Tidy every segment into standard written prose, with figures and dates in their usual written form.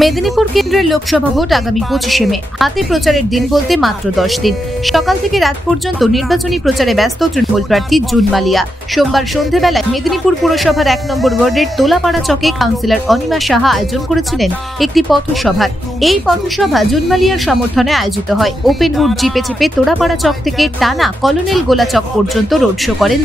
মেদিনীপুর কেন্দ্রের লোকসভা ভোট আগামী 25শে মে। হাতে প্রচারের দিন বলতে মাত্র 10 দিন। সকাল থেকে রাত পর্যন্ত নির্বাচনী প্রচারে ব্যস্ত তৃণমূল প্রার্থী জুন মালিয়া। সোমবার সন্ধ্যাবেলায় মেদিনীপুর পুরসভার 1 নম্বর ওয়ার্ডের তোলাপাড়া চকে কাউন্সিলর অনিমা সাহা আয়োজন করেছিলেন একটি পথসভার। এই পথসভা জুন মালিয়ার সমর্থনে আয়োজিত হয়। ওপেন রুট জিপে চেপে তোলাপাড়া চক থেকে টানা কলোনেল গোলা চক পর্যন্ত রোড শো করেন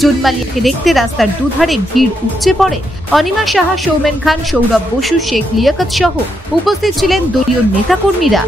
জুন মালিয়াকে দেখতে রাস্তার দুধারে ভিড় উপচে পড়ে। অনিমা সাহা, সৌমেন খান, সৌরভ বসু, শেখ লিয়াকত সহ উপস্থিত ছিলেন দলীয় নেতাকর্মীরা।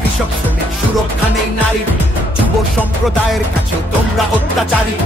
কৃষক শ্রমিক সুরক্ষা নেই নারীর, যুব সম্প্রদায়ের কাছে তোমরা অত্যাচারী।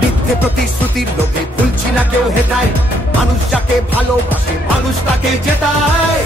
মিথ্যে প্রতিশ্রুতির লোভে ভুলছি না কেউ হেতায়, মানুষ যাকে ভালোবাসে মানুষ তাকে জেতায়।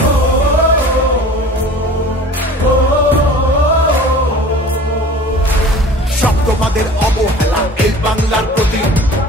সব তোমাদের অবহেলা এই বাংলার প্রতি,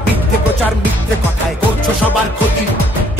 মিথ্যে প্রচার মিথ্যে কথায় করছো সবার ক্ষতি।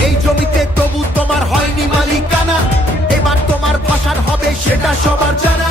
এই জমিতে তবু তোমার হয়নি মালিকানা, এবার তোমার ভাষার হবে সেটা সবার জানা।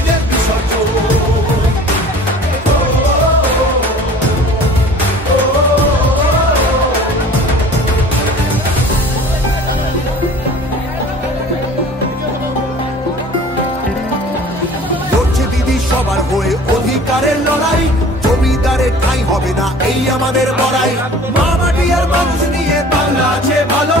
সবার হয়ে অধিকারের লড়াই, জমিদারের ঠাঁই হবে না এই আমাদের বড়াই। মা মাটি আর মানুষ নিয়ে বাংলা আছে ভালো।